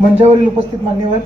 मंचावरील उपस्थित मान्यवर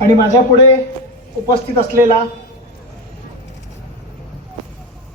आणि माझ्या पुढे उपस्थित असलेला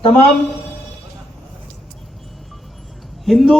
तमाम हिंदू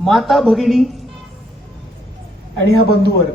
माता भगिनी आणि हा बंधुवर्ग,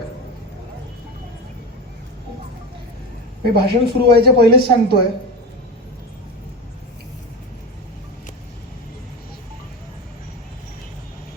मी भाषण सुरू व्हायच्या पहिलेच सांगतोय,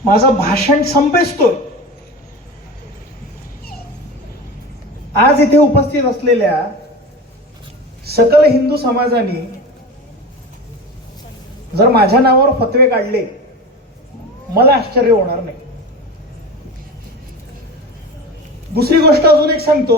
माझं भाषण संपेस्तोय आज इथे उपस्थित असलेल्या सकल हिंदू समाजाने जर माझ्या नावावर फतवे काढले, मला आश्चर्य होणार नाही. दुसरी गोष्ट अजून एक सांगतो,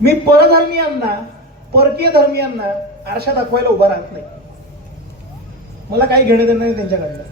मी परधर्मीयांना, परकीय धर्मीयांना आरशा दाखवायला उभा राहत नाही. मला काही घेणं देणं नाही त्यांच्याकडनं.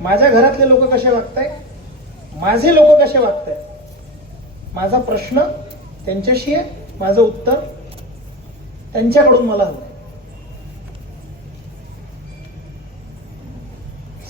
माझ्या घरातले लोक कसे वागताय, माझे लोक कसे वागताय, माझा प्रश्न त्यांच्याशी आहे, माझं उत्तर त्यांच्याकडून मला हवं.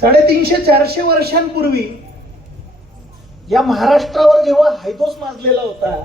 350-400 वर्षांपूर्वी या महाराष्ट्रावर जेव्हा हैदोस माजलेला होता,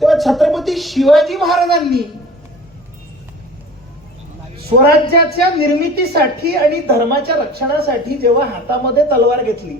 तेव्हा छत्रपती शिवाजी महाराजांनी स्वराज्याच्या निर्मितीसाठी आणि धर्माच्या रक्षणासाठी जेव्हा हातामध्ये तलवार घेतली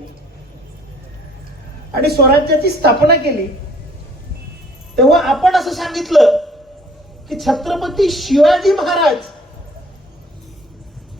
आणि स्वराज्याची स्थापना केली, तेव्हा आपण असं सांगितलं की छत्रपती शिवाजी महाराज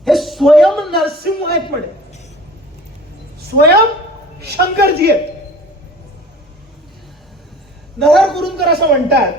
हे स्वयं नरसिंह आहेत, म्हणे स्वयं शंकरजी आहेत. नरहर कुरुंदकर असं म्हणतात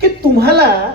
की तुम्हाला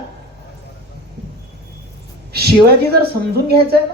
शिवाजी जर समजून घ्यायचा आहे ना,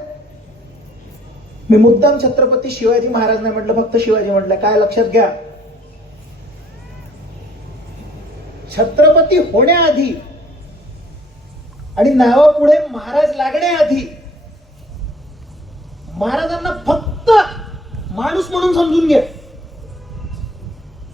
मी मुद्दाम छत्रपती शिवाजी महाराज नाही म्हटलं, फक्त शिवाजी म्हटलं. काय लक्षात घ्या, छत्रपती होण्याआधी आणि नावापुढे महाराज लागण्याआधी महाराजांना फक्त माणूस म्हणून समजून घ्या.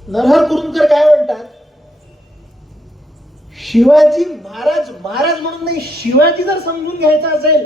नरहर कुरुंदकर काय म्हणतात, शिवाजी महाराज महाराज म्हणून नाही, शिवाजी जर समजून घ्यायचा असेल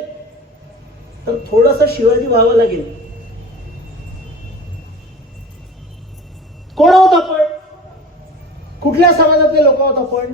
तर थोडंसं शिवाजी व्हावं लागेल. कोण आहोत आपण, कुठल्या समाजातले लोक आहोत आपण,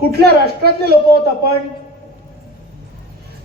कुठल्या राष्ट्रातले लोक आहोत आपण.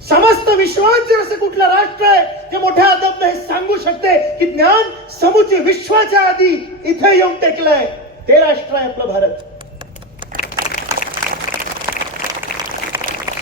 समस्त विश्वात जर असं कुठलं राष्ट्र आहे जे मोठ्या अदबने हे सांगू शकते की ज्ञान समुचे विश्वाच्या आधी इथे येऊन टेकलंय, ते राष्ट्र आहे आपलं भारत.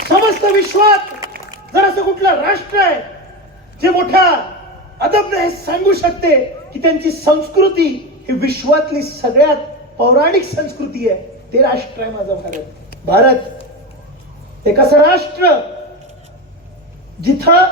समस्त विश्वात जर असं कुठलं राष्ट्र आहे जे मोठ्या अदबने हे सांगू शकते की त्यांची संस्कृती ही विश्वातली सगळ्यात पौराणिक संस्कृती आहे, ते राष्ट्र आहे माझं भारत. भारत एक असं राष्ट्र जिथं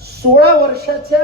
16 वर्षाच्या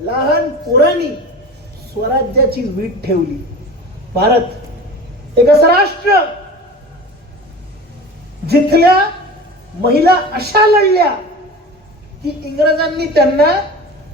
लहान पोरांनी स्वराज्याची वीट ठेवली. भारत एक असं राष्ट्र जिथल्या महिला अशा लढल्या की इंग्रजांनी त्यांना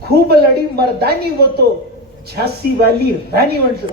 खूप लढी मर्दानी होतो झांसी वाली राणी म्हटलं.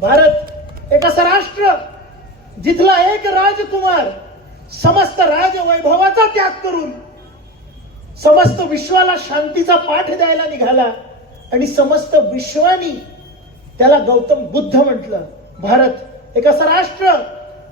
भारत एक असं राष्ट्र जिथला एक राजकुमार समस्त राजवैभवाचा त्याग करून समस्त विश्वाला शांतीचा पाठ द्यायला निघाला आणि समस्त विश्वानी त्याला गौतम बुद्ध म्हटलं. भारत एक असं राष्ट्र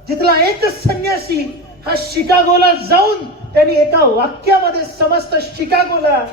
जिथला एकच संन्यासी हा शिकागोला जाऊन त्यांनी एका वाक्यामध्ये समस्त शिकागोला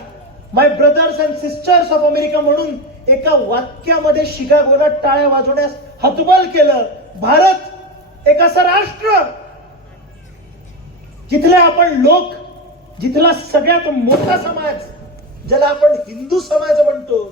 my brothers and sisters of America म्हणून एका वाक्यामध्ये शिकागोला टाळ्या वाजवण्यास हतबल केलं. भारत एक असं राष्ट्र जिथले आपण लोक, जिथला सगळ्यात मोठा समाज ज्याला आपण हिंदू समाज म्हणतो,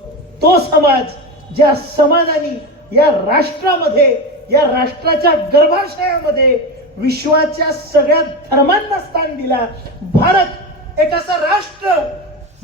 तो समाज ज्या समाजाने या राष्ट्रामध्ये, या राष्ट्राच्या गर्भाशयामध्ये विश्वाच्या सगळ्या धर्मांना स्थान दिला. भारत एक असं राष्ट्र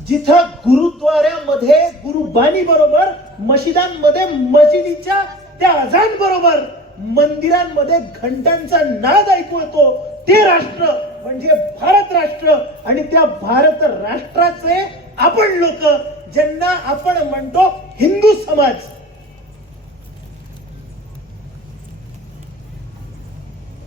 जिथं गुरुद्वाऱ्यामध्ये गुरुबाणी बरोबर, मशिदांमध्ये मशिदीच्या त्या अजान बरोबर, मंदिरांमध्ये घंटांचा नाद ऐकू येतो, ते राष्ट्र म्हणजे भारत राष्ट्र. आणि त्या भारत राष्ट्राचे आपण लोक ज्यांना आपण म्हणतो हिंदू समाज,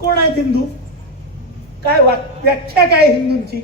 कोण आहेत हिंदू? काय व्याख्या काय हिंदूंची?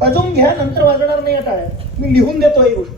वाजवून घ्या, नंतर वाजणार नाही टाळ्या. मी लिहून देतो ही गोष्ट.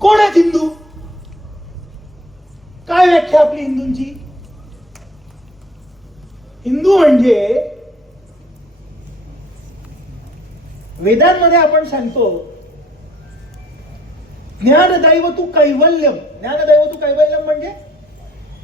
कोण आहेत हिंदू? काय व्याख्या आपली हिंदूंची? हिंदू म्हणजे वेदांमध्ये आपण सांगतो ज्ञानदैवतु कैवल्यम. ज्ञानदैवतु कैवल्यम म्हणजे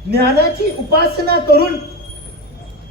ज्ञानाची उपासना करून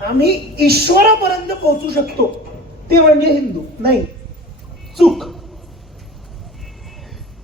आम्ही ईश्वरापर्यंत पोहोचू शकतो, ते म्हणजे हिंदू. नाही, चूक.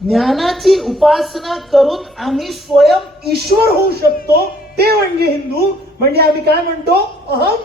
ज्ञानाची उपासना करून आम्ही स्वयं ईश्वर होऊ शकतो, ते म्हणजे हिंदू. म्हणजे आम्ही काय म्हणतो? अहम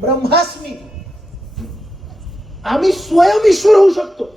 ब्रह्मास्मी. आम्ही स्वयं ईश्वर होऊ शकतो.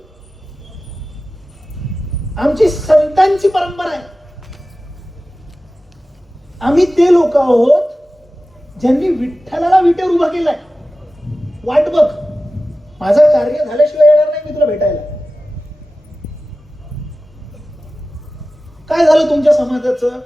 आमची संतांची परंपरा आहे. आम्ही ते लोक आहोत ज्यांनी विठ्ठलाला विटेवर उभा केलाय. वाट बघ, माझं कार्य झाल्याशिवाय येणार नाही मी तुला भेटायला. काय झालं तुमच्या समाजाचं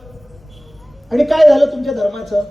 आणि काय झालं तुमच्या धर्माचं?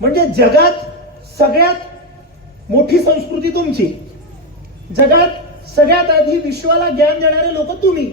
म्हणजे जगात सगळ्यात मोठी संस्कृती तुमची, जगात सगळ्यात आधी विश्वाला ज्ञान देणारे लोक तुम्ही.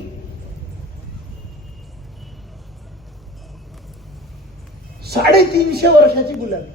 350 वर्षाची गुलामी,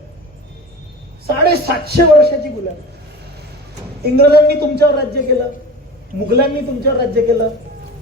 750 वर्षाची गुलामी. इंग्रजांनी तुमच्यावर राज्य केलं, मुघलांनी तुमच्यावर राज्य केलं,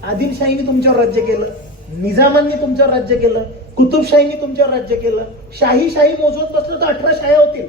आदिलशाहीने तुमच्यावर राज्य केलं, निजामांनी तुमच्यावर राज्य केलं, कुतुबशाहीने तुमच्यावर राज्य केलं. शाही मोजवत बसलं तर 18 शाह्या होतील.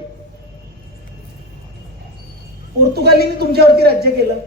पोर्तुगालीने तुमच्यावरती राज्य केलं.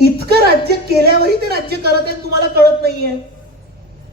इतकं राज्य केल्यावरही ते राज्य करत आहेत तुम्हाला कळत नाहीये.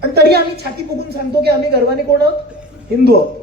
आणि तरी आम्ही छाती फुगून सांगतो की आम्ही गर्वाने कोण आहोत? हिंदू आहोत.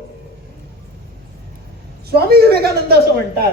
स्वामी विवेकानंद असं म्हणतात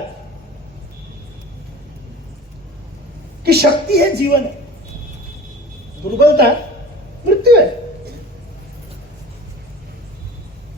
की शक्ती हे जीवन आहे, दुर्बलता मृत्यू आहे.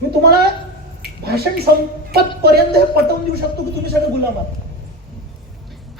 मी तुम्हाला भाषण संपत पर्यंत हे पटवून देऊ शकतो की तुम्ही सगळे गुलाम आहात.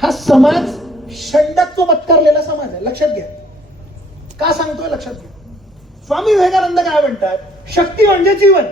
हा समाज षंडत्व पत्करलेला समाज आहे, लक्षात घ्या. का सांगतोय लक्षात घ्या. स्वामी विवेकानंद काय म्हणतात? शक्ती म्हणजे जीवन,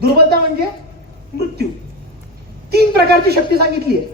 दुर्बलता म्हणजे मृत्यू. 3 प्रकारची शक्ती सांगितली आहे.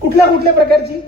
कुठल्या कुठल्या प्रकारची?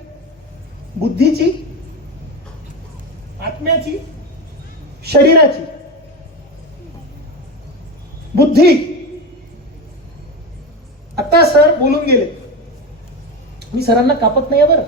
बुद्धीची, आत्म्याची, शरीराची. बुद्धी, आता सर बोलून गेले, मी सरांना कापत नाहीये बरं,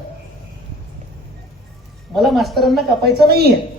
मला मास्तरांना कापायचं नाहीये.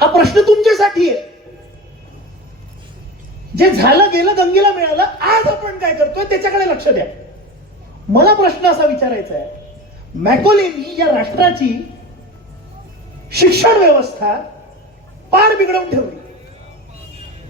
हा प्रश्न तुमच्यासाठी आहे. जे झालं गेलं गंगेला मिळालं, आज आपण काय करतोय त्याच्याकडे लक्ष द्या. मला प्रश्न असा विचारायचा आहे, मॅकोलेनी या राष्ट्राची शिक्षण व्यवस्था पार बिघडवून ठेवली,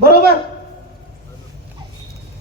बरोबर?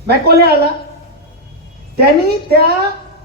मॅकोले आला, त्यांनी त्या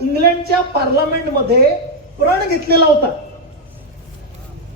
इंग्लंडच्या पार्लमेंटमध्ये प्रण घेतलेला होता,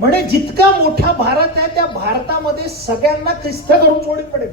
म्हणे जितका मोठा भारत आहे त्या भारतामध्ये सगळ्यांना ख्रिस्त करून सोडून पडेल.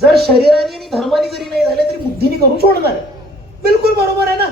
जर शरीराने आणि धर्माने जरी नाही झाले तरी बुद्धीने करून सोडणार आहे. बिलकुल बरोबर आहे ना?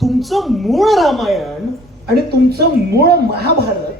तुमचं मूळ रामायण आणि तुमचं मूळ महाभारत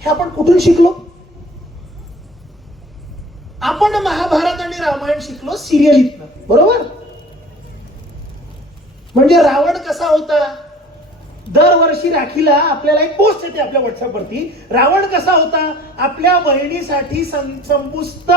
हे आपण कुठून शिकलो? आपण महाभारत आणि रामायण शिकलो सिरियलीतनं, बरोबर? म्हणजे रावण कसा होता? दरवर्षी राखीला आपल्याला एक पोस्ट येते आपल्या व्हॉट्सअपवरती. रावण कसा होता? आपल्या बहिणीसाठी संपुष्ट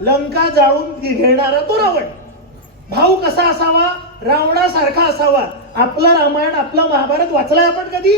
लंका जाळून घेणारा तो रावण. भाऊ कसा असावा? रावणासारखा असावा. आपलं रामायण, आपलं महाभारत वाचलाय आपण कधी?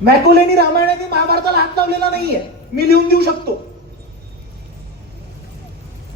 मॅकोलेनी रामायणाने महाभारताला हात लावलेला नाहीये, मी लिहून देऊ शकतो.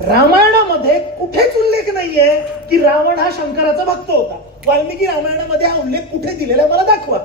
रामायणामध्ये कुठेच उल्लेख नाहीये की रावण हा शंकराचा भक्त होता. वाल्मिकी रामायणामध्ये हा उल्लेख कुठे दिलेला मला दाखवा.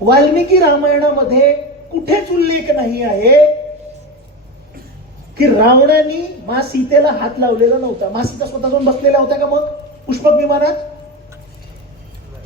वाल्मिकी रामायणामध्ये कुठेच उल्लेख नाही आहे की रावणाने मा सीतेला हात लावलेला नव्हता. मा सीता स्वतः जाऊन बसलेल्या होत्या का मग पुष्पक विमानात?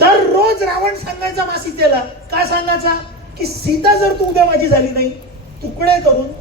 तर रोज रावण सांगायचा मा सीतेला, काय सांगायचा? की सीता जर तू उद्या माझी झाली नाही, तुकडे करून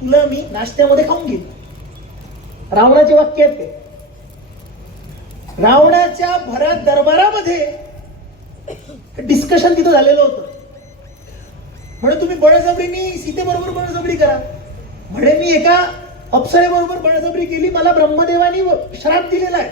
तुला मी नाश्त्यामध्ये खाऊन घेईन. रावणाचे वाक्य आहेत ते. रावणाच्या भरात दरबारामध्ये डिस्कशन तिथं झालेलं होतं. म्हणे तुम्ही बळजबरीने सीतेबरोबर बळजबरी करा. म्हणे मी एका अप्सरेबरोबर बळजबरी केली, मला ब्रह्मदेवानी श्राप दिलेला आहे,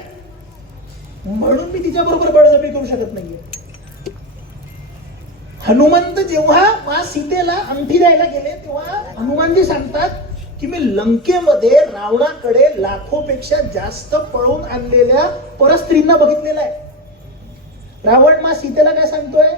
म्हणून मी तिच्या बरोबर बळजबरी करू शकत नाहीये. हनुमंत जेव्हा सीतेला अंगठी द्यायला गेले तेव्हा हनुमानजी सांगतात की मी लंकेमध्ये रावणाकडे लाखोपेक्षा जास्त पळून आणलेल्या परस्त्रींना बघितलेलं आहे. रावण सीतेला काय सांगतोय,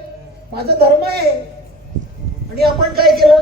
माझा धर्म आहे. आणि आपण काय केलं,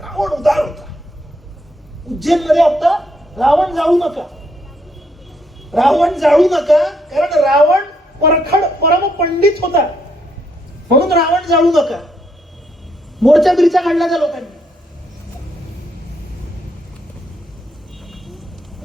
रावण उदार होता. उज्जैनमध्ये आता रावण जाळू नका, रावण जाळू नका, कारण रावण परखड परम पंडित होता, म्हणून रावण जाळू नका. मोर्चा बिरचा काढला त्या लोकांनी.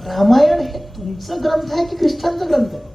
रामायण हे तुमचं ग्रंथ आहे की ख्रिश्चनचा ग्रंथ आहे?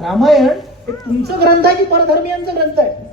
रामायण हे तुमचं ग्रंथ आहे की परधर्मियांचा ग्रंथ आहे?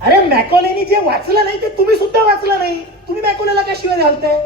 अरे मॅकॉलेनी जे वाचलं नाही ते तुम्ही सुद्धा वाचलं नाही, तुम्ही मॅकॉलेला काय शिवाय घालताय?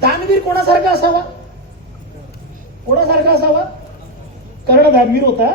दानवीर कोणासारखा असावा, कोणासारखा असावा? कर्ण दानवीर होता.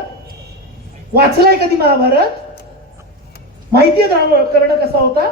वाचलाय कधी महाभारत? माहितीये कर्ण कसा होता?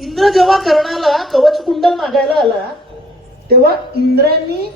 इंद्र जेव्हा कर्णाला कवच कुंडल मागायला आला तेव्हा इंद्रांनी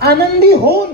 आनंदी होऊन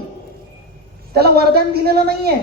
त्याला वरदान दिलेलं नाहीये.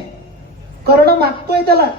कर्ण मागतोय त्याला,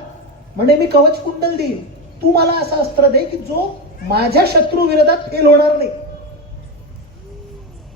म्हणजे मी कवच कुंडल देईन, तू मला असं अस्त्र दे की जो माझ्या शत्रू विरोधात फेल होणार नाही.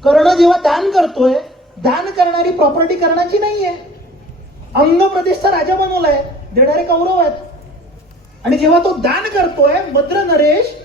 कर्ण जेव्हा दान करतोय, दान करणारी प्रॉपर्टी कर्णाची नाहीये. अंग प्रदेशचा राजा बनवलाय, देणारे कौरव आहेत. आणि जेव्हा तो दान करतोय, मद्र नरेश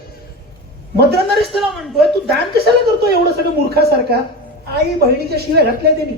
त्याला म्हणतोय तू दान कशाला करतोय एवढं सगळं मूर्खासारखा? आई बहिणीच्या शिव्या घातल्या त्यांनी.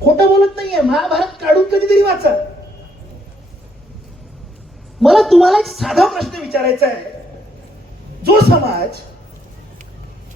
खोटं बोलत नाहीये. महाभारत काढून कधीतरी वाचा. मला तुम्हाला एक साधा प्रश्न विचारायचा आहे. जो समाज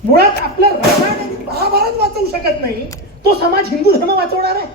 मुळात आपला रामायण आणि महाभारत वाचवू शकत नाही, तो समाज हिंदू धर्म वाचवणार आहे?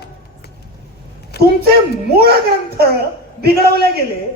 तुमचे मूळ ग्रंथ बिघडवले गेले,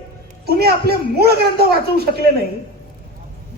तुम्ही आपले मूळ ग्रंथ वाचवू शकले नाही,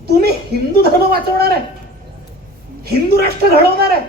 तुम्ही हिंदू धर्म वाचवणार आहे? हिंदू राष्ट्र घडवणार आहे?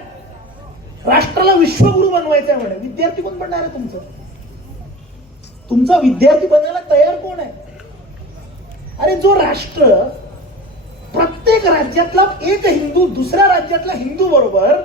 राष्ट्राला विश्वगुरु बनवायचं आहे म्हणे. विद्यार्थी कोण बनणार आहे तुमचं? तुमचा विद्यार्थी बनायला तयार कोण आहे? अरे जो राष्ट्र प्रत्येक राज्यातला एक हिंदू दुसऱ्या राज्यातल्या हिंदू बरोबर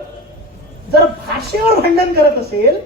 जर भाषेवर भांडण करत असेल,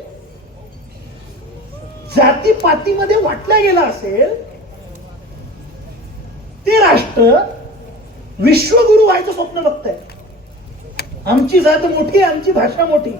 जातीपातीमध्ये वाटला गेला असेल, ते राष्ट्र विश्वगुरु व्हायचं स्वप्न बघताय. आमची जात मोठी, आमची भाषा मोठी.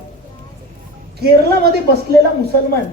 केरळमध्ये बसलेला मुसलमान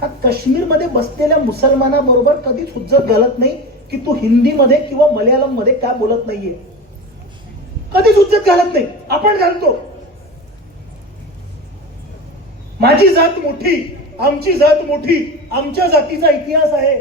हा काश्मीरमध्ये बसलेल्या मुसलमानाबरोबर कधीच हुज्जत घालत नाही की तू हिंदीमध्ये किंवा मल्याळम मध्ये का बोलत नाहीये. कधीच हुज्जत घालत नाही. आपण घालतो. माझी जात मोठी, आमची जात मोठी, आमच्या जातीचा इतिहास आहे.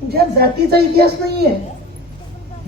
तुझ्या जातीचा इतिहास नाहीये.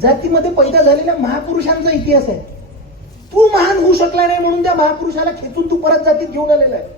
जातीमध्ये पैदा झालेल्या महापुरुषांचा इतिहास आहे. तू महान होऊ शकला नाही म्हणून त्या महापुरुषाला खेचून तू परत जातीत घेऊन आलेला आहे.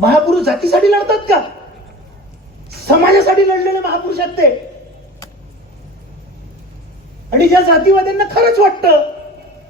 महापुरुष जातीसाठी लढतात का? समाजासाठी लढलेले महापुरुष आहेत ते. आणि ज्या जातीवाद्यांना खरंच वाटतं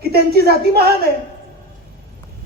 की त्यांची जाती महान आहे,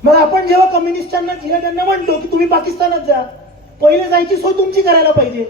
मग आपण जेव्हा कम्युनिस्टांना जिहाद्यांना म्हणतो की तुम्ही पाकिस्तानात जा, पहिले जायची सोय तुमची करायला पाहिजे.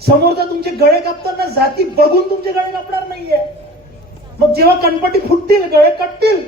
समोरचा तुमचे गळे कापताना जाती बघून तुमचे गळे कापणार नाहीये. मग जेव्हा कणपटी फुटतील, गळे कटतील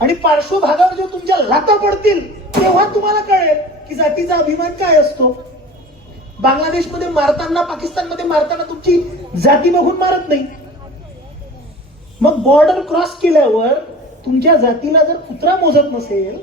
आणि पार्श्वभागावर जेव्हा तुमच्या लाथा पडतील, तेव्हा तुम्हाला कळेल की जातीचा अभिमान काय असतो. बांगलादेशमध्ये मारताना, पाकिस्तानमध्ये मारताना तुमची जाती बघून मारत नाही. मग बॉर्डर क्रॉस केल्यावर तुमच्या जातीला जर कुत्रा मोजत नसेल,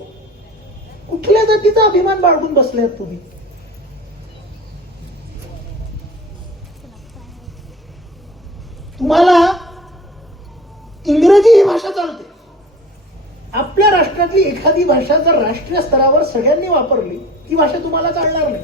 कुठल्या जातीचा अभिमान बाळगून बसले तुम्ही? तुम्हाला इंग्रजी ही भाषा चालते. आपल्या राष्ट्रातली एखादी भाषा जर राष्ट्रीय स्तरावर सगळ्यांनी वापरली, ती भाषा तुम्हाला चालणार नाही.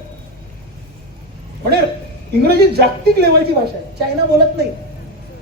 म्हणजे इंग्रजी जागतिक लेवलची भाषा आहे. चायना बोलत नाही,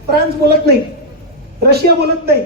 फ्रान्स बोलत नाही, रशिया बोलत नाही.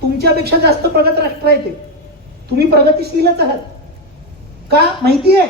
तुमच्यापेक्षा जास्त प्रगत राष्ट्र आहे ते. तुम्ही प्रगतीशीलच आहात का माहिती आहे?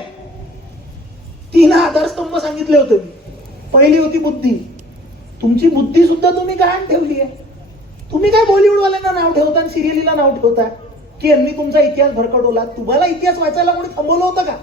3 आधारस्तंभ सांगितले होते मी. पहिली होती बुद्धी. तुमची बुद्धी सुद्धा तुम्ही गहाण ठेवली आहे. तुम्ही काय बॉलिवूड वाल्यांना नाव ठेवता आणि सिरियलीला नाव ठेवता? की यांनी तुमचा इतिहास भरकटवला. तुम्हाला इतिहास वाचायला कोणी थांबवलं होतं का?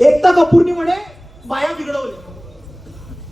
एकता कपूरनी म्हणे बाया बिघडवल्या.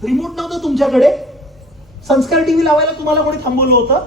रिमोट नव्हतं तुमच्याकडे, संस्कार टीव्ही लावायला तुम्हाला कोणी थांबवलं होतं?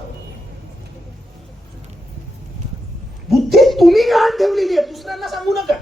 बुद्धी तुम्ही गहाण ठेवलेली आहे, दुसऱ्यांना सांगू नका.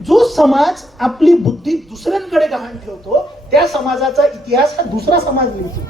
जो समाज आपली बुद्धी दुसऱ्यांकडे गहाण ठेवतो त्या समाजाचा इतिहास हा दुसरा समाज लिहितो.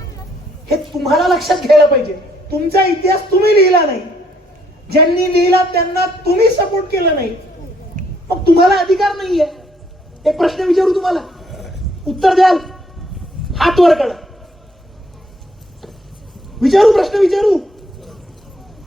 हे तुम्हाला लक्षात घ्यायला पाहिजे. तुमचा इतिहास तुम्ही लिहिला नाही, ज्यांनी लिहिला त्यांना तुम्ही सपोर्ट केलं नाही, मग तुम्हाला अधिकार नाहीये. एक प्रश्न विचारू तुम्हाला, उत्तर द्याल? हात वर करा. विचारू, प्रश्न विचारू.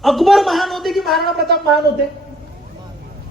अकबर महान होते की महाराणा प्रताप महान होते?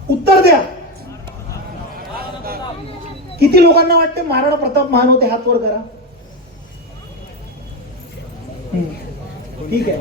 उत्तर द्या. किती लोकांना वाटते महाराणा प्रताप महान होते? हात वर करा. ठीक आहे.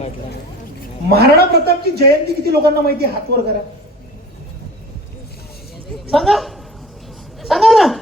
महाराणा प्रतापची जयंती किती लोकांना माहिती आहे? हात वर करा. सांगा, सांगा ना.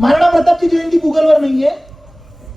महाराणा प्रतापची जयंती गुगलवर नाहीये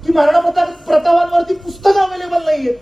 की महाराणा प्रतापांवरती पुस्तक अवेलेबल नाहीये?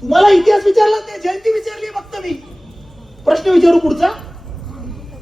तुम्हाला इतिहास विचारला नाही, जयंती विचारली फक्त मी. प्रश्न विचारू पुढचा.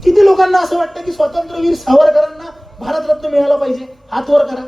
किती लोकांना असं वाटतं की स्वातंत्र्यवीर सावरकरांना भारतरत्न मिळाला पाहिजे? हात वर करा.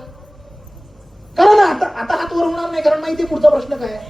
करा ना. आता हात वर होणार नाही, कारण माहिती पुढचा प्रश्न काय आहे.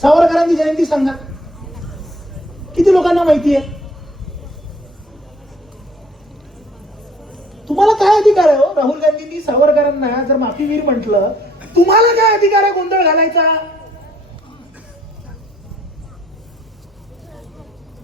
सावरकरांची जयंती सांगा. किती लोकांना माहिती आहे? तुम्हाला काय अधिकार आहे हो? राहुल गांधींनी सावरकरांना जर माफीवीर म्हटलं, तुम्हाला काय अधिकार आहे गोंधळ घालायचा?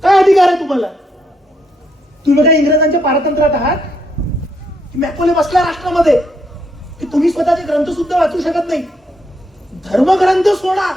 काय अधिकार आहे तुम्हाला? तुम्ही काय इंग्रजांच्या पारतंत्र्यात आहात? मॅकोले बसला राष्ट्रामध्ये की तुम्ही स्वतःचे ग्रंथ सुद्धा वाचू शकत नाही? धर्मग्रंथ सोडा.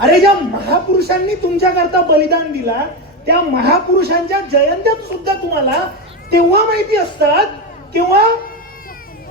अरे ज्या महापुरुषांनी तुमच्याकरता बलिदान दिला त्या महापुरुषांच्या जयंत्या सुद्धा तुम्हाला तेव्हा माहिती असतात तेव्हा.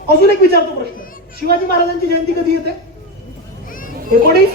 अजून एक विचारतो प्रश्न, शिवाजी महाराजांची जयंती कधी येते? 19.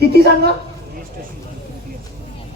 तिथी सांगा.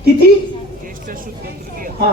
तिथी? हा.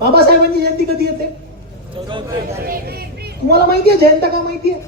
बाबासाहेबांची जयंती कधी येते? तुम्हाला माहिती आहे जयंती का? माहिती आहे?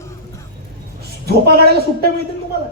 झोपा काढायला सुट्ट्या मिळतील तुम्हाला?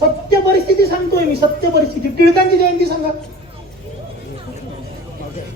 सत्य परिस्थिती सांगतोय मी, सत्य परिस्थिती. टिळकांची जयंती सांगा.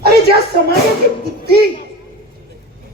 अरे ज्या समाजाची बुद्धी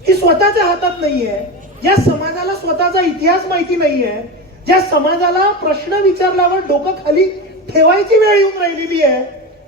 ही स्वतःच्या हातात नाहीये, ज्या समाजाला स्वतःचा इतिहास माहिती नाहीये, ज्या समाजाला प्रश्न विचारल्यावर डोकं खाली ठेवायची वेळ येऊन राहिलेली आहे,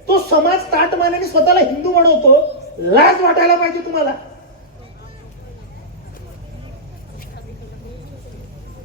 तो समाज ताटमानेने स्वतःला हिंदू म्हणवतो. लाज वाटायला पाहिजे तुम्हाला.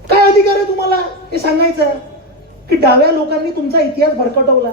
काय अधिकार आहे तुम्हाला हे सांगायचं की डाव्या लोकांनी तुमचा इतिहास भरकटवला?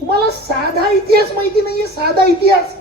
तुम्हाला साधा इतिहास माहिती नाहीये, साधा इतिहास.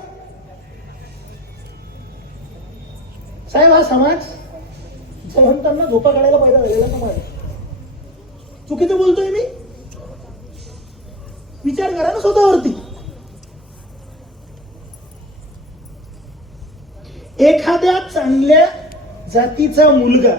साहेब हा समाज जयंतांना झोपा काढायला पैदा झालेला समाज. चुकीचं बोलतोय मी? विचार करा ना स्वतःवरती. एखाद्या चांगल्या जातीचा मुलगा,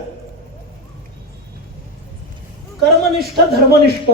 कर्मनिष्ठ, धर्मनिष्ठ,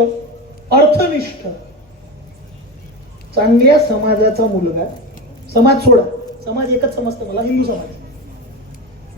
अर्थनिष्ठ, चांगल्या समाजाचा मुलगा, समाज सोडा, समाज एकच समजतं मला, हिंदू समाज,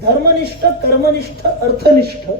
धर्मनिष्ठ, कर्मनिष्ठ, अर्थनिष्ठ,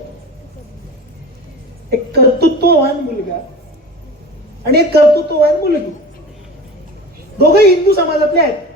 एक कर्तृत्ववान मुलगा आणि एक कर्तृत्ववान मुलगी, दोघंही हिंदू समाजातले आहेत.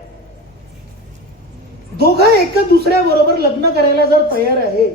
दोघं एक दुसऱ्या बरोबर लग्न करायला जर तयार आहे,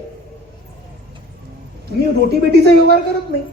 तुम्ही रोटीबेटीचा व्यवहार करत नाही,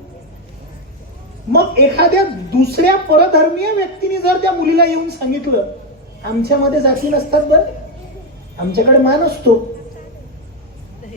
मग एखाद्या दुसऱ्या परधर्मीय व्यक्तीने जर त्या मुलीला येऊन सांगितलं आमच्यामध्ये जाती नसतात बरं, आमच्याकडे मान असतो,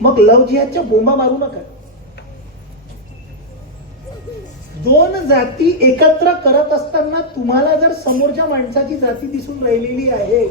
मग लव जिहादच्या बोंबा मारू नका. दोन जाती एकत्र करत असताना तुम्हाला जर समोरच्या माणसाची जाती दिसून राहिलेली आहे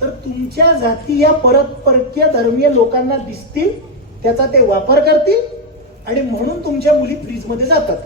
तर तुमच्या जाती या परप्रांतीय धर्मीय लोकांना दिसतील, त्याचा ते वापर करतील आणि म्हणून तुमच्या मुली फ्रीजमध्ये जातात.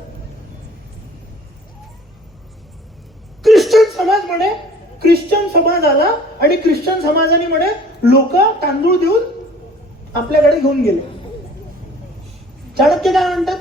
ख्रिश्चन समाज म्हणे, ख्रिश्चन समाज आला आणि ख्रिश्चन समाजाने म्हणे लोक तांदूळ देऊन आपल्याकडे घेऊन गेले. चाणक्य काय म्हणतात?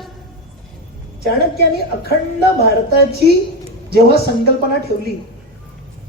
चाणक्याने अखंड भारताची जेव्हा संकल्पना ठेवली,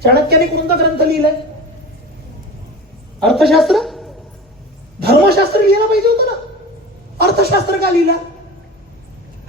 चाणक्याने कोणता ग्रंथ लिहिलाय? अर्थशास्त्र. अर्थशास्त्र का लिहिला?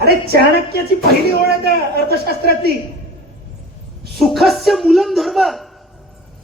अरे चाणक्याची पहिली ओळ आहे त्या अर्थशास्त्रातली, सुखस्य मूलम धर्म,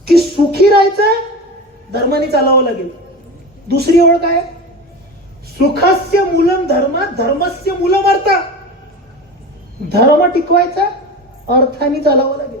की सुखी राहायचं धर्माने चालावं लागेल. दुसरी ओळ काय? सुखस्य मूलम धर्म, धर्मस्य मूलम अर्थ. धर्म टिकवायचा, अर्थाने चालावं लागेल.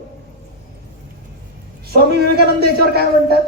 स्वामी विवेकानंद याच्यावर काय म्हणतात?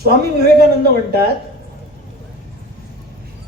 स्वामी विवेकानंद म्हणतात,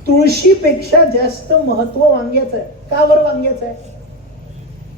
तुळशीपेक्षा जास्त महत्व वांग्याचं आहे. का बरं वांग्याचं आहे?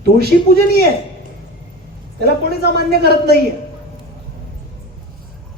तुळशी पूजनीय आहे, त्याला कोणीच अमान्य करत नाहीये.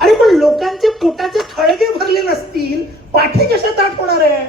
अरे पण लोकांचे पोटाचे खळगे भरले नसतील, पाठी कशा ताट होणार आहे?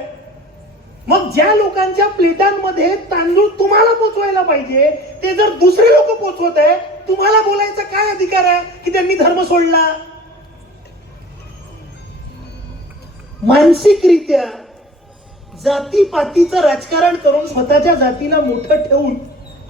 मग ज्या लोकांच्या प्लेटांमध्ये तांदूळ तुम्हाला पोचवायला पाहिजे, ते जर दुसरे लोक पोचवत आहे, तुम्हाला बोलायचा काय अधिकार आहे की त्यांनी धर्म सोडला? मानसिकरित्या जातीपातीचं राजकारण करून स्वतःच्या जातीला मोठं ठेवून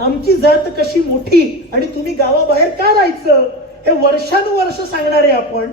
आमची जात कशी मोठी आणि तुम्ही गावाबाहेर का राहायचं हे वर्षानुवर्ष सांगणारे आपण,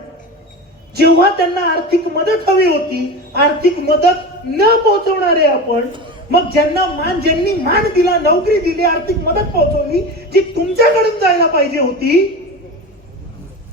जेव्हा त्यांना आर्थिक मदत हवी होती, आर्थिक मदत न पोहोचवणारे आपण, मग ज्यांनी मान दिला, नोकरी दिली, आर्थिक मदत पोहोचवली जी तुमच्याकडून जायला पाहिजे होती,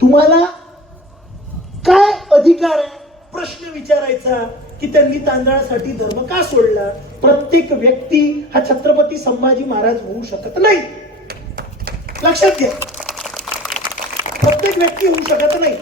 तुम्हाला काय अधिकार आहे प्रश्न विचारायचा की त्यांनी तांदळासाठी धर्म का सोडला? प्रत्येक व्यक्ती हा छत्रपती संभाजी महाराज होऊ शकत नाही. लक्षात घ्या, प्रत्येक व्यक्ती होऊ शकत नाही.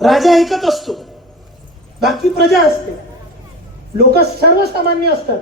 राजा एकच असतो, बाकी प्रजा असते, लोक सर्वसामान्य असतात.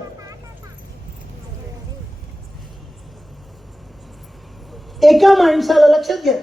एका माणसाला, लक्षात घ्या,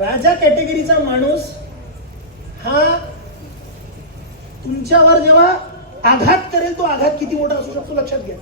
राजा कॅटेगरीचा माणूस हा तुमच्यावर जेव्हा आघात करेल, तो आघात किती मोठा असू शकतो लक्षात घ्या.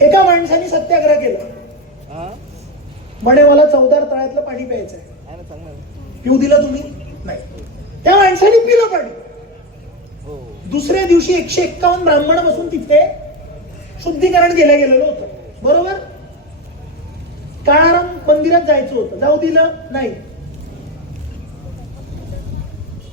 एका माणसाने सत्याग्रह केला, म्हणे मला 14 तळ्यातलं पाणी प्यायचं आहे, पिऊ दिलं तुम्ही? नाही. त्या माणसाने पिलं पाणी. दुसऱ्या दिवशी 151 ब्राह्मण बसून तिथे शुद्धीकरण केलं गेलेलं होतं, बरोबर? काळाराम मंदिरात जायचं होतं, जाऊ दिलं नाही.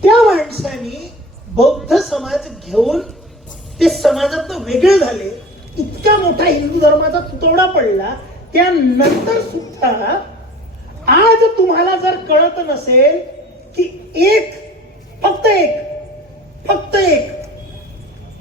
त्या माणसाने बौद्ध समाज घेऊन ते समाजातून वेगळे झाले, इतका मोठा हिंदू धर्माचा तुटवडा पडला. त्यानंतर सुद्धा आज तुम्हाला जर कळत नसेल की फक्त एक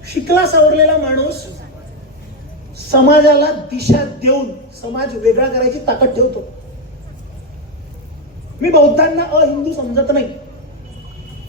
शिकला सवरलेला माणूस समाजाला दिशा देऊन समाज वेगळा करायची ताकद ठेवतो. मी बौद्धांना अहिंदू समजत नाही,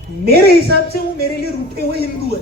मेरे हिसाब से वो मेरे लिए रूठे हुए हिंदू है.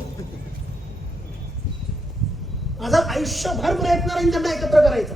माझा आयुष्यभर प्रयत्न राहील त्यांना एकत्र करायचा,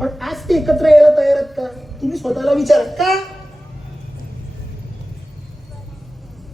पण आज ते एकत्र यायला तयार आहेत का? तुम्ही स्वतःला विचारा. का?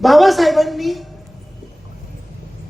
बाबासाहेबांनी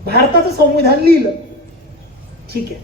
भारताचं संविधान लिहिलं, ठीक आहे,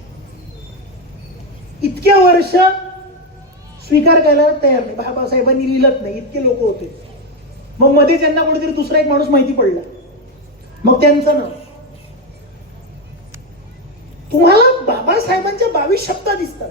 इतक्या वर्ष स्वीकार करायला तयार नाही. बाबासाहेबांनी लिहिलंच नाही, इतके लोक होते. मग मध्ये त्यांना कोणीतरी दुसरा एक माणूस माहिती पडला, मग त्यांचं नाव. तुम्हाला बाबासाहेबांच्या 22 शब्द दिसतात,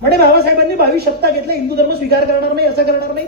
म्हणजे बाबासाहेबांनी 22 शब्द घेतला, हिंदू धर्म स्वीकार करणार नाही, असं करणार नाही.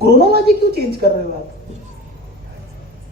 क्रोनॉलॉजी क्यों चेंज कर रहे हो आप?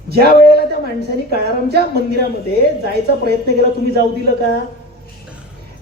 ज्या वेळेला त्या माणसाने काळारामच्या मंदिरामध्ये जायचा प्रयत्न केला, तुम्ही जाऊ दिलं का?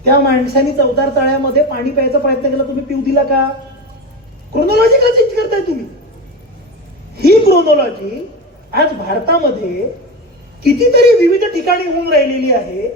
त्या माणसाने 14 तळ्यामध्ये पाणी प्यायचा प्रयत्न केला, तुम्ही पिऊ दिला का? क्रोनॉलॉजी का चेंज करताय तुम्ही? ही क्रोनॉलॉजी आज भारतामध्ये कितीतरी विविध ठिकाणी होऊन राहिलेली आहे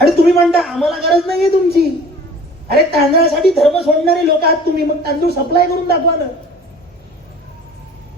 आणि तुम्ही म्हणता आम्हाला गरज नाहीये तुमची. अरे तांदळासाठी धर्म सोडणारे लोक आहात तुम्ही, मग तांदूळ सप्लाय करून दाखवा ना.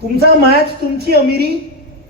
तुमचा माज, तुमची अमिरी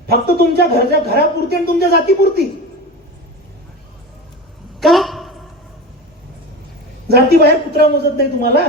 फक्त तुमच्या घरापुरती आणि तुमच्या जातीपुरती का? जाती बाहेर कुत्रा मोजत नाही तुम्हाला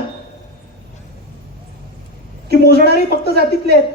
की मोजणारे फक्त जातीतले आहेत?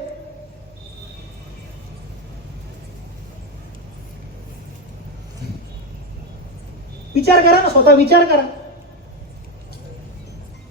विचार करा ना, स्वतः विचार करा.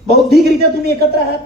बौद्धिकरित्या तुम्ही एकत्र आहात?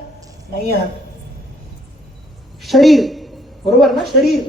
नाही आहात. शरीर, बरोबर ना? शरीर,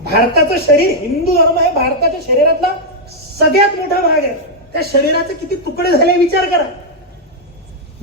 भारताचं शरीर, हिंदू धर्म हे भारताच्या शरीरातला सगळ्यात मोठा भाग आहे. त्या शरीराचे किती तुकडे झाले विचार करा.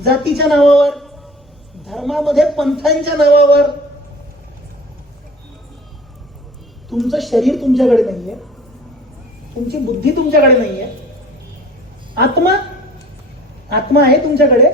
जातीच्या नावावर, धर्मामध्ये पंथांच्या नावावर. तुमचं शरीर तुमच्याकडे नाहीये, तुमची बुद्धी तुमच्याकडे नाहीये, आत्मा आत्मा आहे तुमच्याकडे.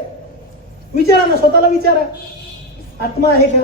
विचारा ना, स्वतःला विचारा, आत्मा आहे का?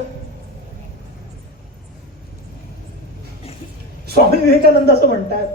स्वामी विवेकानंद असं म्हणतात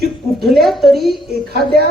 की कुठल्या तरी एखाद्या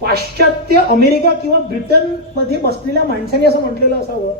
पाश्चात्य अमेरिका किंवा ब्रिटन मध्ये बसलेल्या माणसाने असं म्हटलेलं असावं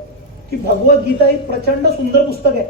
की भगवद्गीता ही प्रचंड सुंदर पुस्तक आहे,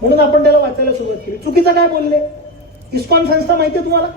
म्हणून आपण त्याला वाचायला सुरुवात केली. चुकीचं काय बोलले? इस्कॉन संस्था माहितीये तुम्हाला?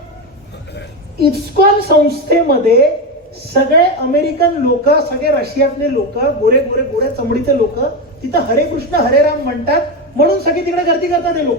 इस्कॉन संस्थेमध्ये सगळे अमेरिकन लोक, सगळे रशियातले लोक, गोऱ्या चमडीचे लोक तिथं हरे कृष्ण हरे राम म्हणतात, म्हणून सगळे तिकडे गर्दी करतात हे लोक.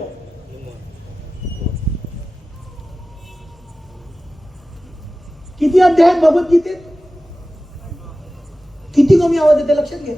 किती अध्याय आहेत भगवद्गीतेत? किती कमी आवाज येते, लक्षात घ्या.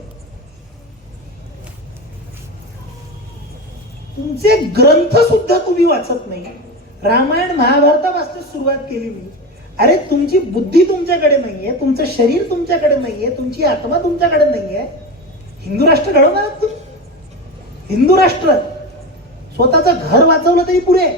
तुमचे ग्रंथ सुद्धा तुम्ही वाचत नाही. रामायण महाभारतापासून सुरुवात केली मी. अरे तुमची बुद्धी तुमच्याकडे नाहीये, तुमचं शरीर तुमच्याकडे नाहीये, तुमची आत्मा तुमच्याकडे नाहीये. हिंदू राष्ट्र घडवणार तुम्ही? हिंदू राष्ट्र स्वतःचं घर वाचवलं तरी पुरे.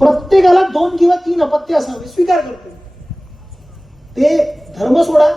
प्रत्येकाला 2 किंवा 3 अपत्य असावे, स्वीकार करतो. ते धर्म सोडा,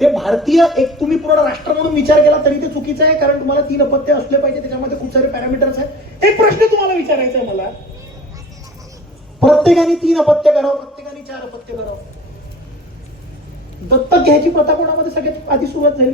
ते भारतीय एक तुम्ही पूर्ण राष्ट्र म्हणून विचार केला तरी ते चुकीचं आहे, कारण तुम्हाला 3 अपत्य असले पाहिजे. त्याच्यामध्ये खूप सारे पॅरामीटर्स आहेत. एक प्रश्न तुम्हाला विचारायचा आहे मला, प्रत्येकाने 3 अपत्य करावं, प्रत्येकाने 4 अपत्य करावं. दत्तक घ्यायची प्रथा कोणामध्ये सगळ्यात आधी सुरुवात झाली?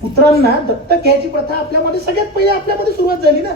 पुत्रांना दत्तक घ्यायची प्रथा आपल्यामध्ये सगळ्यात पहिले आपल्यामध्ये सुरुवात झाली ना.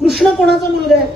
कृष्ण कोणाचा मुलगा आहे?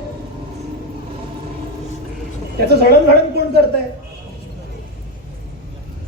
त्याचं जडणघडण कोण करत आहे?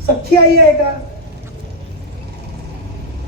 सख्खी आई आहे का?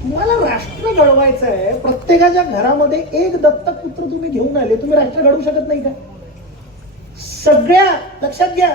तुम्हाला राष्ट्र घडवायचं आहे, प्रत्येकाच्या घरामध्ये एक दत्तक पुत्र तुम्ही घेऊन आले, तुम्ही राष्ट्र घडवू शकत नाही का? सगळ्या लक्षात घ्या,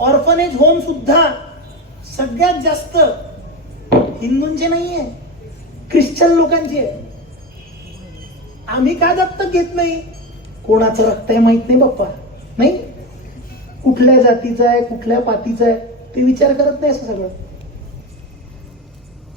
ऑर्फनेज होम सुद्धा सगळ्यात जास्त हिंदूंचे नाहीये, ख्रिश्चन लोकांचे आहे. आम्ही का दत्तक घेत नाही? कोणाचं रक्त आहे माहित नाही बाप्पा, नाही कुठल्या जातीचं आहे, कुठल्या पातीचं आहे ते विचार करत नाही. असं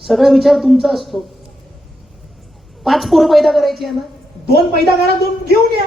सगळा विचार तुमचा असतो. 5 पोरं पैदा करायची आहे ना, 2 पैदा करा, 2 घेऊन या.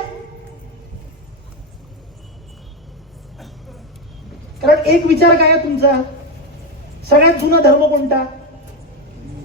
कारण एक विचार काय आहे तुमचा? सगळ्यात जुना धर्म कोणता?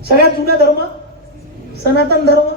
सगळ्यात जुना धर्म सनातन धर्म.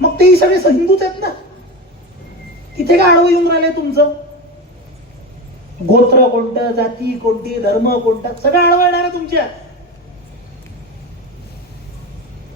मग तेही सगळे हिंदूच आहेत ना. इथे काय आडवं येऊन राहिले तुमचं? गोत्र कोणतं, जाती कोणती, धर्म कोणता, सगळं आडवणार आहे तुमच्या.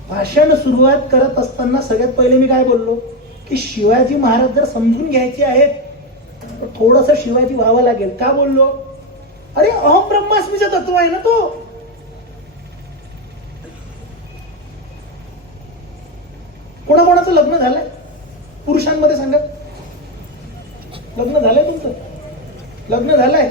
भाषण सुरुवात करत असताना सगळ्यात पहिले मी काय बोललो की शिवाजी महाराज जर समजून घ्यायचे आहेत तर थोडस शिवाजी व्हावं लागेल. का बोललो? अरे अहम ब्रह्मास्मीचं तत्व आहे ना तो. कोणाकोणाचं लग्न झालंय पुरुषांमध्ये? सांगा, लग्न झालंय तुमचं? लग्न झालंय?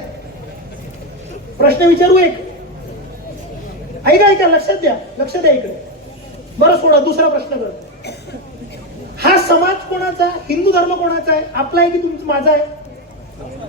प्रश्न विचारू एक, ऐका लक्षात द्या, लक्ष द्या इकडे. बरं सोडा, दुसरा प्रश्न कर. हा समाज कोणाचा? हिंदू धर्म कोणाचा आहे? आपला आहे की तुमचा? माझा आहे?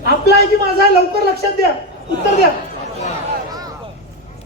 आपला आहे की माझा आहे? लवकर लक्षात द्या, उत्तर द्या.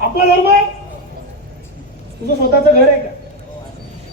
आपला धर्म आहे? तुझं स्वतःचं घर आहे का?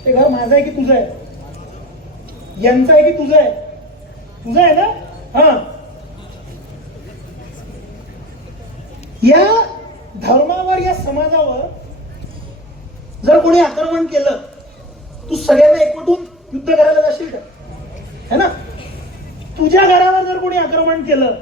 ते घर माझं आहे की तुझं आहे? यांचं आहे की तुझं आहे? तुझं आहे ना. हा, या धर्मावर, या समाजावर जर कोणी आक्रमण केलं, तू सगळ्यांना एकवटून युद्ध करायला जाशील का? है ना. तुझ्या घरावर जर कोणी आक्रमण केलं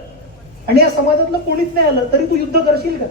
आणि या समाजातलं कोणीच नाही आलं तरी तू युद्ध करशील का?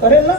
करेल ना.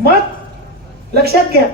मग लक्षात घ्या,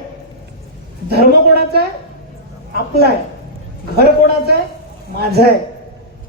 धर्म कोणाचा आहे? आपला आहे. घर कोणाचं आहे? माझं आहे.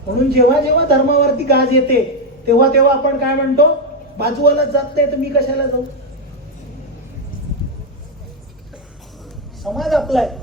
म्हणून जेव्हा जेव्हा धर्मावरती गाज येते तेव्हा तेव्हा आपण काय म्हणतो? बाजूवाला जात नाही तर मी कशाला जाऊ? समाज आपला आहे.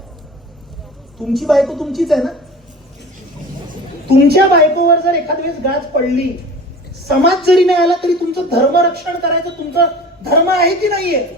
तुमची बायको तुमचीच आहे ना. तुमच्या बायकोवर जर एखाद वेळेस गाज पडली, समाज जरी नाही आला तरी तुमचं धर्म रक्षण करायचं तुमचं धर्म आहे की नाहीये?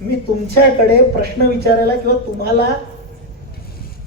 मी तुमच्याकडे प्रश्न विचारायला किंवा तुम्हाला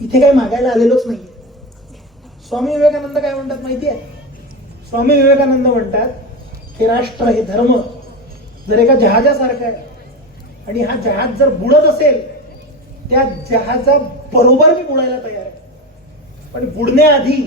इथे काही मागायला आलेलोच नाही. स्वामी विवेकानंद काय म्हणतात माहिती आहे? स्वामी विवेकानंद म्हणतात हे राष्ट्र, हे धर्म जर एका जहाजासारखा आहे आणि हा जहाज जर बुडत असेल, त्या जहाजा बरोबर मी बुडायला तयार आहे, पण बुडण्याआधी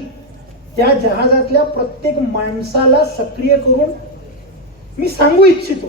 त्या जहाजातल्या प्रत्येक माणसाला सक्रिय करून मी सांगू इच्छितो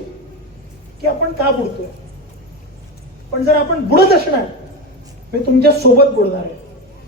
की आपण का बुडतोय. पण जर आपण बुडत असणार, मी तुमच्या सोबत बुडणार आहे,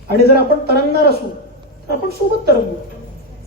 आणि जर आपण तरंगणार असू तर आपण सोबत तरंगू.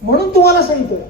म्हणून तुम्हाला सांगतोय,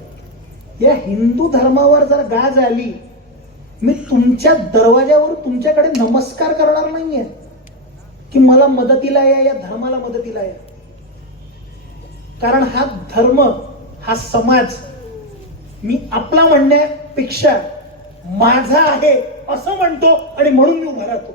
या हिंदू धर्मावर जर गाज आली, मी तुमच्या दरवाजावर तुमच्याकडे नमस्कार करणार नाहीये की मला मदतीला या धर्माला मदतीला या. कारण हा धर्म, हा समाज मी आपला म्हणण्यापेक्षा माझा आहे असं म्हणतो, आणि म्हणून मी उभा राहतो.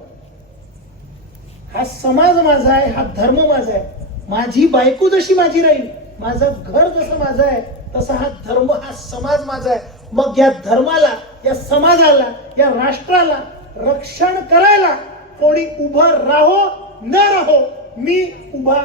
हा समाज माझा आहे, हा धर्म माझा आहे. माझी बायको जशी माझी राहील, माझं घर जसं माझं आहे, तसा हा धर्म, हा समाज माझा आहे. मग या धर्माला, या समाजाला, या राष्ट्राला रक्षण करायला कोणी उभं राहो न राहो, मी उभा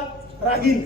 राहील.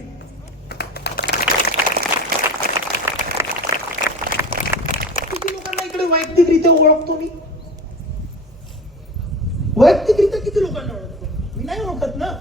किती लोकांना इकडे वैयक्तिकरित्या ओळखतो मी? वैयक्तिकरित्या किती लोकांना ओळखतो? मी नाही ओळखत ना.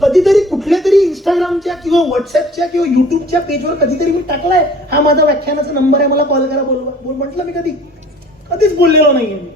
कधीतरी कुठल्या तरी इंस्टाग्रामच्या किंवा व्हॉट्सअपच्या किंवा युट्यूबच्या पेजवर कधीतरी मी टाकलाय, हा माझा व्याख्यानाचा नंबर आहे, मला कॉल करा, बोलवा. म्हटलं मी कधीच बोललेलो नाहीये. मी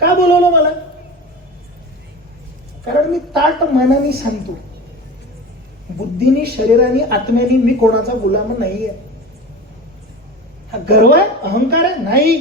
का बोलवलं मला? कारण मी ताट मनाने सांगतो, बुद्धीने, शरीराने, आत्म्याने मी कोणाचा गुलाम नाहीये. हा गर्व आहे, अहंकार आहे? नाही.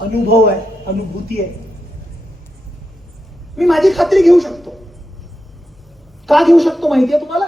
अनुभव आहे, अनुभूती आहे. मी माझी खात्री घेऊ शकतो. का घेऊ शकतो माहितीये तुम्हाला?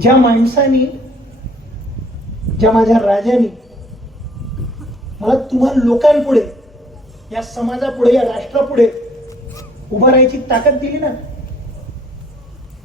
ज्या माणसाने, ज्या माझ्या राजाने मला तुम्हाला लोकांपुढे, या समाजापुढे, या राष्ट्रापुढे उभा राहायची ताकद दिली ना,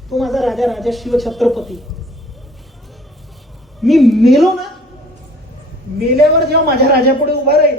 तो माझा राजा, राजा शिव छत्रपती. मी मेलो ना, मेल्यावर जेव्हा माझ्या राजापुढे उभा राहील,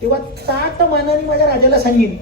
तेव्हा ताट मानाने माझ्या राजाला सांगेन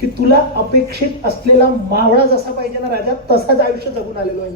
की तुला अपेक्षित असलेला मावळा जसा पाहिजे ना राजा, तसाच आयुष्य जगून आलेलो आहे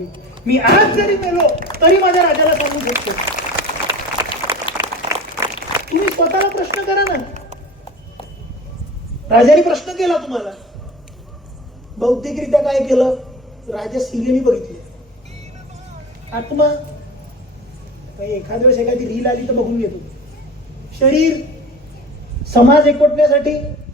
मी आज जरी मेलो तरी माझ्या राजाला सांगू शकतो. तुम्ही स्वतःला प्रश्न करा ना. राजाने प्रश्न केला तुम्हाला, बौद्धिकरित्या काय केलं? राजा सिरियली बघितली. आत्मा काही एखाद्या वेळेस एखादी रील आली तर बघून घेतो. शरीर, समाज एकवटण्यासाठी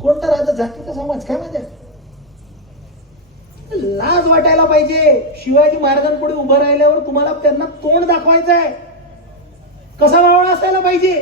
कोणता राजा, जातीचा समाज, काय माझ्या लाज वाटायला पाहिजे. शिवाजी महाराजांपुढे उभं राहिल्यावर तुम्हाला त्यांना तोंड दाखवायचं आहे, कसा मावळा असायला पाहिजे.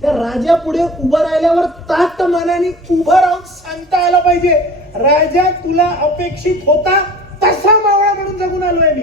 त्या राजा पुढे उभं राहिल्यावर ताट मनाने उभं राहून सांगता आलं पाहिजे, राजा तुला अपेक्षित होता तसा मावळा म्हणून जगून आलोय मी.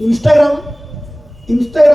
इंस्टाग्राम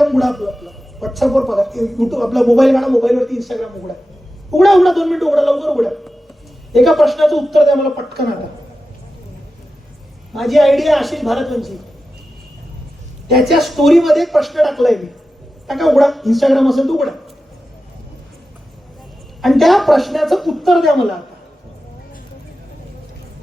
उघडा, आपलं व्हॉट्सअपवर बघा, युट्यूब, आपला मोबाईल काढा, मोबाईलवरती इंस्टाग्राम उघडा, 2 मिनिटं उघडा, लवकर उघडा. एका प्रश्नाचं उत्तर द्या मला पटकन. आता माझी आयडिया आशिष भारतवंशी, त्याच्या स्टोरीमध्ये एक प्रश्न टाकलाय मी, टाका, उघडा. इंस्टाग्राम असेल तो उघडा आणि त्या प्रश्नाचं उत्तर द्या मला.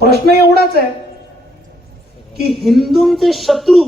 प्रश्न एवढाच आहे की हिंदूंचे शत्रू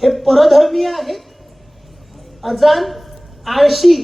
हे परधर्मीय आहेत, अजान, आळशी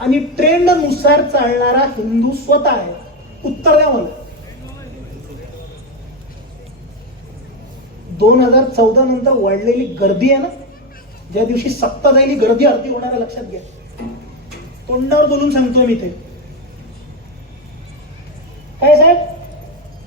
आणि ट्रेंड नुसार चालणारा हिंदू स्वतः आहे. उत्तर द्या मला. 2014 नंतर वाढलेली गर्दी आहे ना, ज्या दिवशी सत्ता जाईल गर्दी अर्धी होणार, लक्षात घ्या. तोंडावर बोलून सांगतोय मी. ते काय साहेब,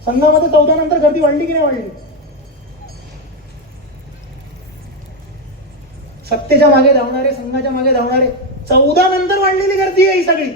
संघामध्ये 14 नंतर गर्दी वाढली की नाही वाढली? सत्तेच्या मागे धावणारे, संघाच्या मागे धावणारे, 14 नंतर वाढलेली गर्दी आहे ही सगळी.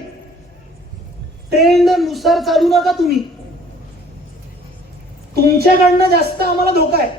ट्रेंड नुसार चालू नका तुम्ही. तुमच्याकडनं जास्त आम्हाला धोका आहे.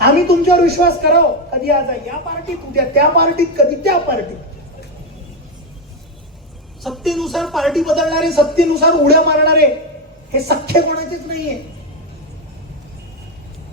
आम्ही तुमच्यावर विश्वास करावं, कधी आज या पार्टीत, उद्या त्या पार्टीत, कधी त्या पार्टीत. सत्तेनुसार पार्टी बदलणारे, सत्तेनुसार उड्या मारणारे हे सख्खे कोणाचेच नाहीये.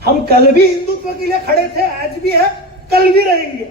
हम कल भी हिंदुत्व के लिए खड़े थे, आज भी है, कल भी रहेंगे.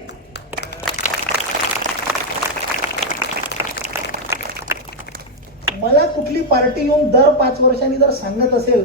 मला कुठली पार्टी येऊन दर 5 वर्षांनी जर सांगत असेल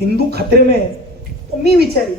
हिंदू खतरे में है, तो मी विचारी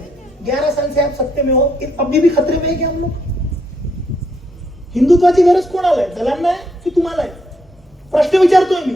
11 साल से आप सत्ते में हो, अभी भी खतरे में है क्या हम लोग? हिंदुत्वाची गरज कोणाला आहे? दलांना आहे की तुम्हाला आहे? प्रश्न विचारतोय मी.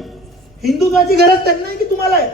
हिंदुत्वाची गरज त्यांना आहे की तुम्हाला आहे?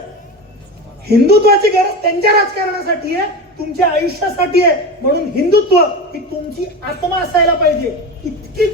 हिंदुत्वाची गरज त्यांच्या राजकारणासाठी आहे, तुमच्या आयुष्यासाठी आहे. म्हणून हिंदुत्व ही तुमची आत्मा असायला पाहिजे. इतकी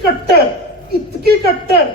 कट्टर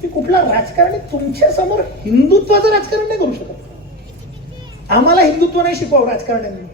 की कुठला राजकारणी तुमच्या समोर हिंदुत्वाचं राजकारण नाही करू शकत. आम्हाला हिंदुत्व नाही शिकवावं राजकारण्यांनी,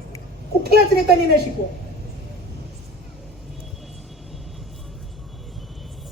कुठल्याच नेत्यांनी नाही शिकवा.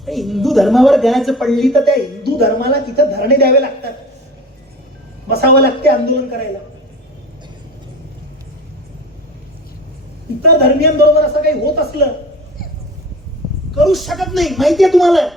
हिंदू धर्मावर गॅज पडली तर त्या हिंदू धर्माला तिथं धरणे द्यावे लागतात, बसावं लागते आंदोलन करायला. इतर धर्मियांबरोबर असं काही होत असलं करूच शकत नाही. माहितीये तुम्हाला,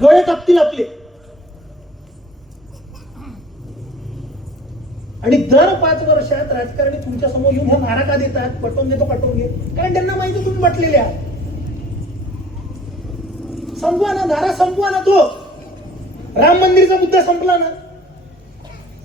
गळे कापतील आपले. आणि दर 5 वर्षात राजकारणी तुमच्या समोर येऊन ह्या नारा का देतात? पटवून देतो, पटवून घे. कारण त्यांना माहिती तुम्ही म्हटलेले आहात. संपवा ना नारा, संपवा ना. तो राम मंदिरचा मुद्दा संपला ना,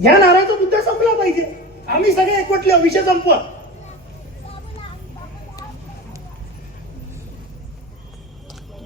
या नाराचा मुद्दा संपला पाहिजे. आम्ही सगळे एकवटले, विषय संपवा.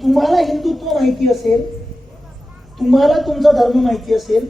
तुम्हाला हिंदुत्व माहिती असेल, तुम्हाला तुमचा धर्म माहिती असेल,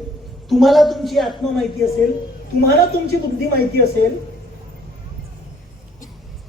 तुम्हाला तुमची आत्मा माहिती असेल, तुम्हाला तुमची बुद्धी माहिती असेल,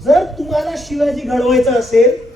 जर तुम्हाला शिवाजी घडवायचा असेल,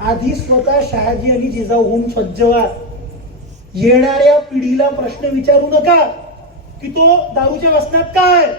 आधी स्वतः शहाजी आणि जिजाऊ होऊन सज्ज व्हा. येणाऱ्या पिढीला प्रश्न विचारू नका की तो दारूच्या व्यसनात काय.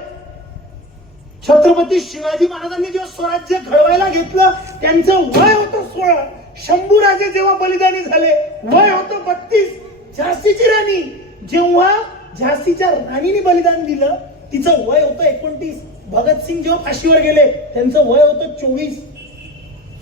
छत्रपती शिवाजी महाराजांनी जेव्हा स्वराज्य घडवायला घेतलं, त्यांचं वय होतं 16. शंभूराजे जेव्हा बलिदानी झाले, वय होतं 32. झाशीची राणी जेव्हा झाशीच्या राणीने बलिदान दिलं, तिचं वय होतं 29. भगतसिंग जेव्हा फाशीवर गेले, त्यांचं वय होतं 24.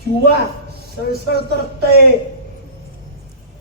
युवा सळसळत रक्त आहे.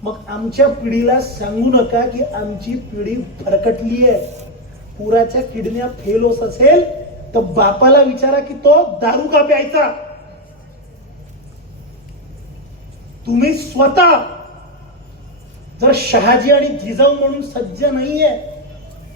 मग आमच्या पिढीला सांगू नका की आमची पिढी भरकटली आहे. पुराच्या किडन्या फेल होत असेल तर बापाला विचारा की तो दारू का प्यायचा. तुम्ही स्वतः जर शहाजी आणि जिजाऊ म्हणून सज्ज नाहीये,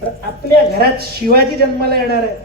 तर आपल्या घरात शिवाजी जन्माला येणार आहे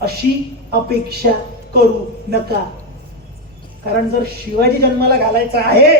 अशी अपेक्षा करू नका. कारण जर शिवाजी जन्माला घालायचा आहे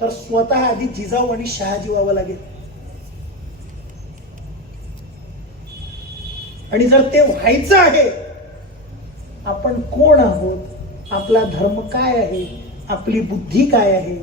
तर स्वतः आधी जिजाऊ आणि शहाजी व्हावं लागेल. आणि जर ते व्हायचं आहे, आपण कोण आहोत, आपला धर्म काय आहे, आपली बुद्धी काय आहे,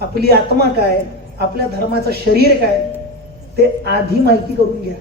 आपली आत्मा काय, आपल्या धर्माचं शरीर काय, ते आधी माहिती करून घ्या.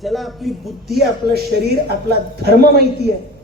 ज्याला आपली बुद्धी, आपलं शरीर, आपला धर्म माहिती आहे,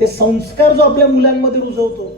ते संस्कार जो आपल्या मुलांमध्ये रुजवतो,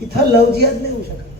तिथं लव जिहाद नाही होऊ शकत.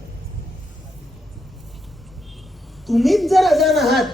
तुम्हीच जर अजान आहात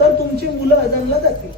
तर तुमची मुलं अजानला जातील.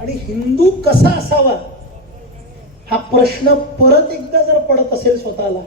आणि हिंदू कसा असावा हा प्रश्न परत एकदा जर पडत असेल स्वतःला,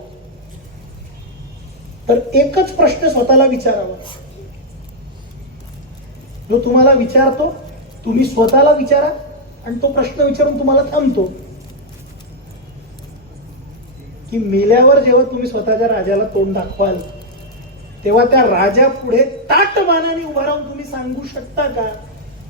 तर एकच प्रश्न स्वतःला विचारावा. जो तुम्हाला विचारतो, तुम्ही स्वतःला विचारा. आणि तो प्रश्न विचारून तुम्हाला थांबतो की मेल्यावर जेव्हा तुम्ही स्वतःच्या राजाला तोंड दाखवाल, तेव्हा त्या राजा पुढे ताट मानाने उभा राहून तुम्ही सांगू शकता का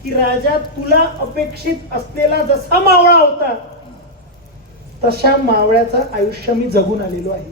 की राजा, तुला अपेक्षित असलेला जसा मावळा होता तशा मावळ्याचं आयुष्य मी जगून आलेलो आहे.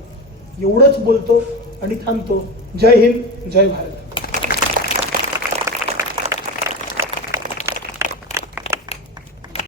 एवढंच बोलतो आणि थांबतो. जय हिंद, जय भारत.